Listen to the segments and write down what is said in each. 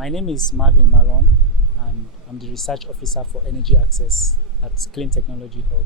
My name is Marvin Marlon, and I'm the research officer for energy access at Clean Technology Hub.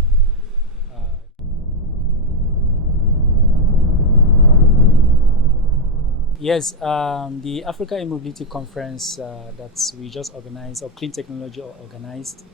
Yes, the Africa E-Mobility Conference that we just organized, or Clean Technology organized,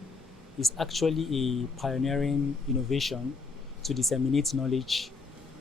is actually a pioneering innovation to disseminate knowledge,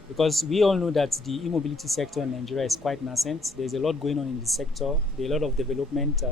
because we all know that the e-mobility sector in Nigeria is quite nascent. There's a lot going on in the sector. There are a lot of development,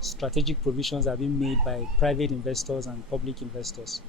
strategic provisions are being made by private investors and public investors.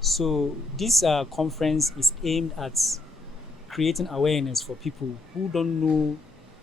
So this conference is aimed at creating awareness for people who don't know,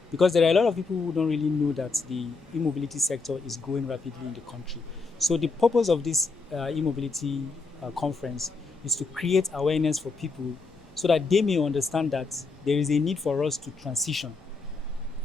because there are a lot of people who don't really know that the e-mobility sector is growing rapidly in the country. So the purpose of this e-mobility conference is to create awareness for people so that they may understand that there is a need for us to transition.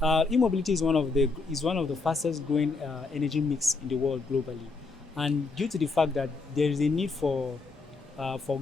E-mobility is one of the fastest growing energy mix in the world globally, and due to the fact that there is a need for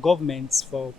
governments, for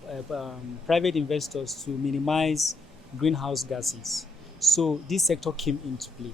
private investors to minimize greenhouse gases, so this sector came into play.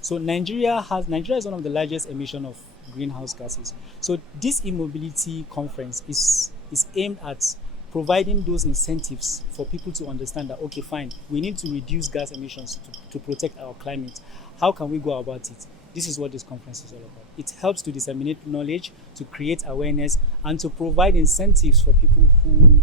So Nigeria is one of the largest emission of greenhouse gases. So this e-mobility conference is aimed at providing those incentives for people to understand that, okay, fine, we need to reduce gas emissions to protect our climate. How can we go about it? This is what this conference is all about. It helps to disseminate knowledge, to create awareness, and to provide incentives for people who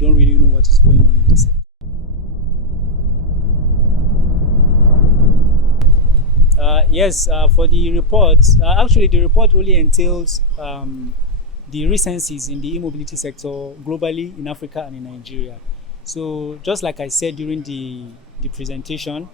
don't really know what is going on in the sector. Yes, for the report, actually the report only entails the recencies in the e-mobility sector globally, in Africa and in Nigeria. So just like I said during the presentation,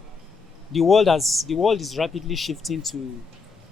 the world is rapidly shifting to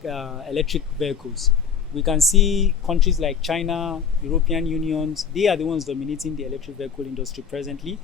electric vehicles. We can see countries like China, European Union, they are the ones dominating the electric vehicle industry presently.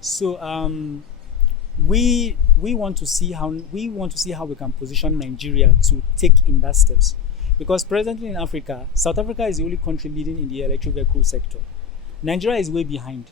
So we want to see how we can position Nigeria to take in that steps, because presently in Africa, South Africa is the only country leading in the electric vehicle sector. Nigeria is way behind,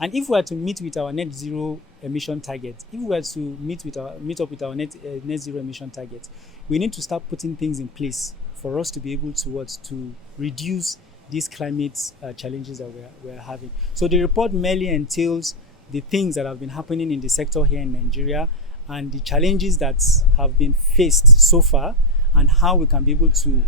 and if we are to meet with our net zero emission target, if we are to meet up with our net zero emission target, we need to start putting things in place for us to be able to reduce these climate challenges that we're having. So the report merely entails the things that have been happening in the sector here in Nigeria and the challenges that have been faced so far, and how we can be able to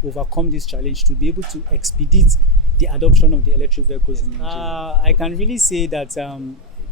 overcome this challenge to be able to expedite the adoption of the electric vehicles in Nigeria. I can really say that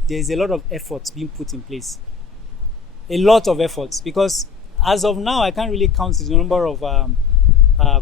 there's a lot of efforts being put in place. A lot of efforts, because as of now, I can't really count the number of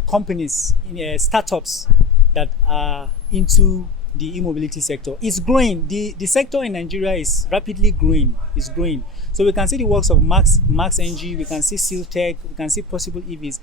companies, startups that are into the e-mobility sector. It's growing. The sector in Nigeria is rapidly growing. It's growing. So we can see the works of Max NG, we can see Siltech, we can see Possible EVs.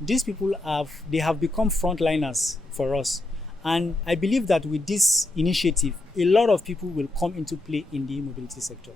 These people have become frontliners for us. And I believe that with this initiative, a lot of people will come into play in the e-mobility sector.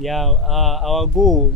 Yeah, our goal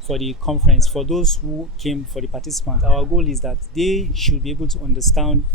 for the conference, for those who came, for the participants, our goal is that they should be able to understand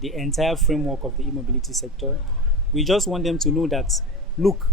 the entire framework of the e-mobility sector. We just want them to know that, look,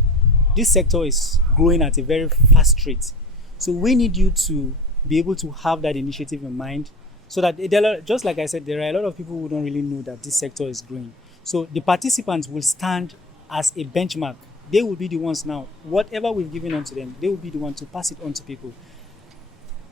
this sector is growing at a very fast rate. So we need you to be able to have that initiative in mind, so that, just like I said, there are a lot of people who don't really know that this sector is growing. So the participants will stand as a benchmark. They will be the ones now, whatever we've given on to them, they will be the ones to pass it on to people.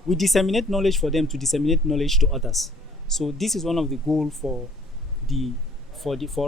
We disseminate knowledge for them to disseminate knowledge to others. So this is one of the goals for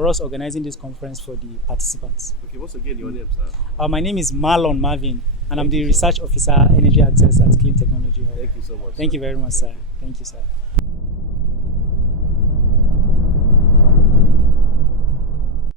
us organizing this conference for the participants. Okay, once again, your name, sir? My name is Marlon Marvin, and I'm the research officer, energy access at Clean Technology Hub. Thank you so much. Thank you very much, sir. Thank you, sir.